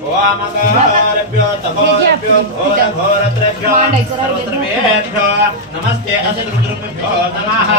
ओमगोरभ्यो तपोरभ्यो घोरघोरत्रेभ्यो सर्वत्रेभ्यो नमस्ते असद्रुद्रुभ्यो नमः।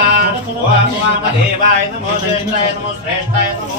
ओम वामदेवाय नमो ज्येष्ठाय नमो श्रेष्ठाय नमो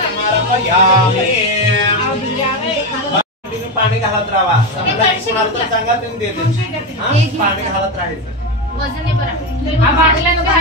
समर्पयामि। पाणी घालत राहा कोणाला तर सांगा तुम्ही देते पाणी घालत राहायचं वजन आहे बरं आ बाटल्या नको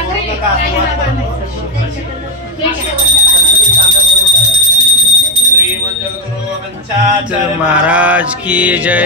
श्रीमंत महाराज की जय।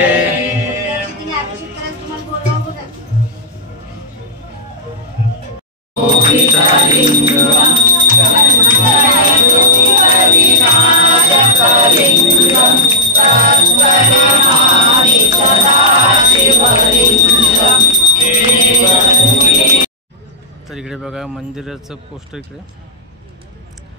तर इकडे बघा मंदिराचं पोस्टर इकडे।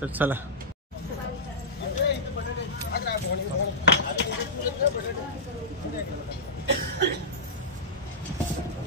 तर चला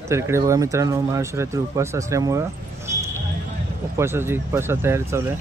तर इकडे बघा मित्रांनो महाशिवरात्री उपवास असल्यामुळं उपवासाची तयारी चालू आहे।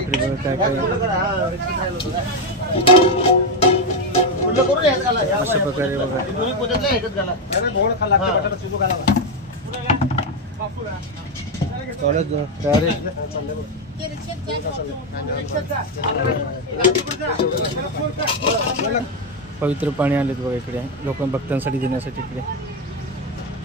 इकडे बघा काय काय अशा प्रकारे बघा पवित्र पाणी आलेत बघा इकडे लोक भक्तांसाठी देण्यासाठी इकडे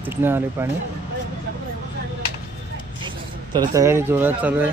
तिथनं आले पाणी। तर तयारी जोरात चालू आहे।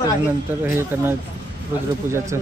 त्यानंतर हे करणार रुद्रपूजाचं।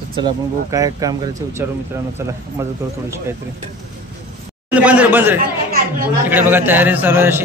तर चला आपण बघू काय काम करायचं विचारू मित्रांनो। चला मदत करू थोडीशी काहीतरी। बंद रे इकडे बघा तयारी चालू आहे अशी।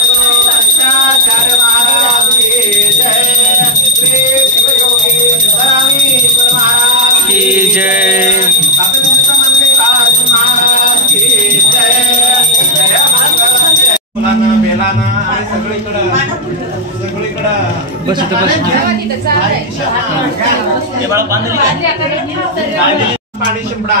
पाणी शिंपडा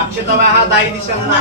अक्षतवा हा दाई दिशांना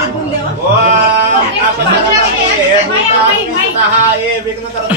विघ्न करत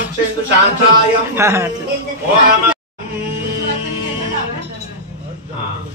शांताय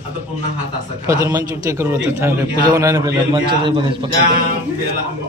आता पुन्हा हात असा पदर मंच ते करू पूजा होणार आपल्याला मंच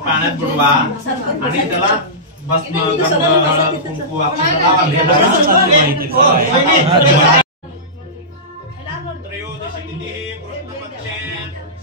पाण्यात बुडवा आणि त्याला भस्म कुंकू अक्षता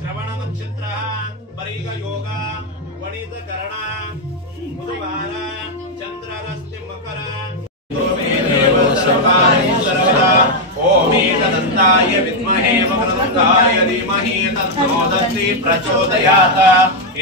श्रवण नक्षत्र परिग योग वणित करणा बुधवार चंद्ररस्ति मकर ओम एकदन्ताय विद्महे वक्रतुण्डाय धीमहि तन्नो दन्ति प्रचोदयात्।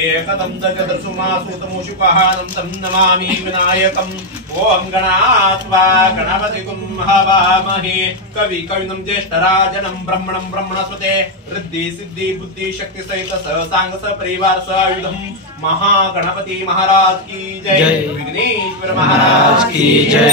एकदन्तगदर्शुमासूतमूषिकहानं तं नमामि विनायकम्। ओम गणात्वा गणपतिगुं हवामहे कवि कविनं ज्येष्ठराजनं ब्रह्मणं ब्रह्मणस्पते रिद्धि सिद्धि बुद्धि शक्ति सहित सांग परिवार आयुधं महागणपति महाराज की जय। विघ्नेश्वर महाराज की जय।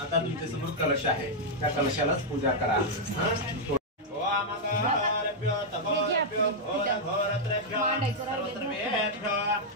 आता तुमच्या समोर कलश आहे त्या कलशालाच पूजा करा।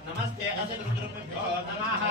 नमस्ते असद्रुद्रुभ्यो नमः।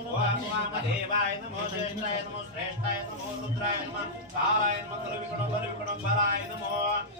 ओम वामदेवाय नमो ज्येष्ठाय नमो श्रेष्ठाय नमो रुद्राय नमः कालाय नमः बलविकणोभराय नमो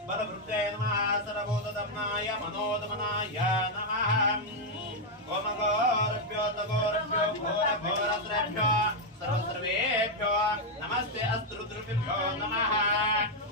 बलवृद्धाय नमः सर्वोदमनाय मनोदमनाय नमः। ओम गौरभ्यो तगोरभ्यो घोरघोरत्रेभ्यो सर्वसर्वेभ्यो नमस्ते अस्रुद्रुभ्यो नमः।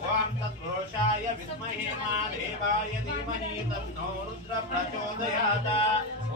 ओम तत्पुरुषाय विद्महे महादेवाय धीमहि तन्नो रुद्र प्रचोदयात्।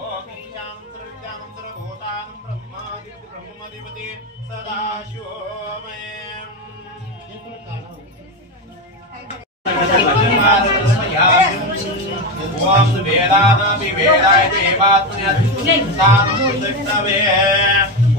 ओम ईशानं सर्वज्ञानं सर्वभूतानं ब्रह्मादिपति सदाशिवोमयम्। ओम वेदानापि वेदाय देवात्मन्यत्तानं प्रतिष्ठवे।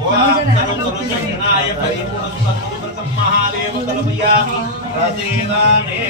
ओम सर्वसर्वशक्तिनाय परिपूर्णस्वरूपं महादेव कल्पयामि प्रसीदने।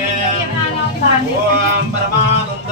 ओम परमानंद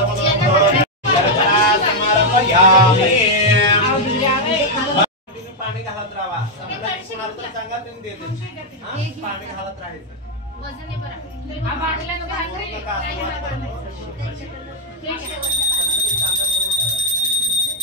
समर्पयामि पाणी घालत राहा कुणाला तर सांगा तुम्ही देते पाणी घालत राहायचं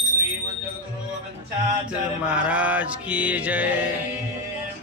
श्रीमद जगद्गुरु वंशाचार्य महाराज की जय।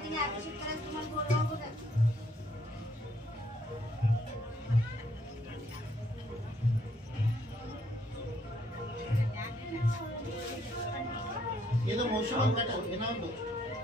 ये तो मोशन का है ना तो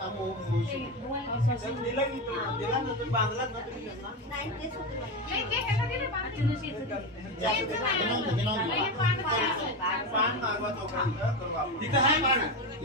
अब वो मोशन दिला ना तुम्ही बांधलात ना तुम्ही पान मागवा तोपर्यंत करू आपण तिथं आहे पान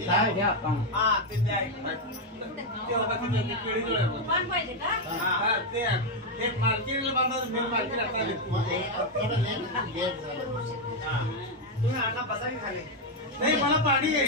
काय घ्या पान हा ते द्या ते होता तिथे केळी जोड पान पाहिजे का हा ते एक मार्केटला बांधलं मेन मार्केट आता थोडं लेट झालं हा तुम्ही आणा बसा की खाली नाही मला पाणी आहे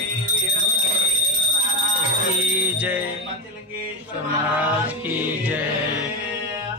की जय। पंचलिंगेश्वर महाराज की जय।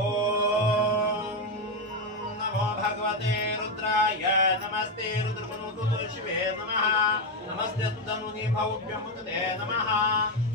ओम नमो भगवते रुद्राय नमस्ते रुद्रकुनुतु शिवे नमः नमस्ते सुधनुनि भव्यमुते नमः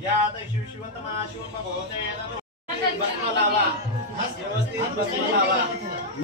यात शिवशिवतमा शिवभगवते नमः बसमा लावा व्यवस्थित बसमा लावा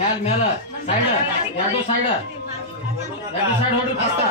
मेल मेल साइड याडो साइड होड फास्ता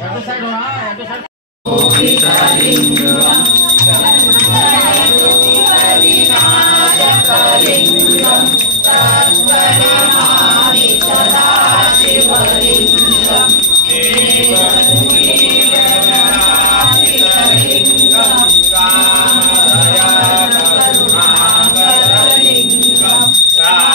याडो साइड हो हां याडो साइड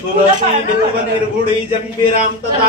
तुलसी निर्गुणी जंबीराम तथा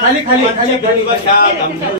खाली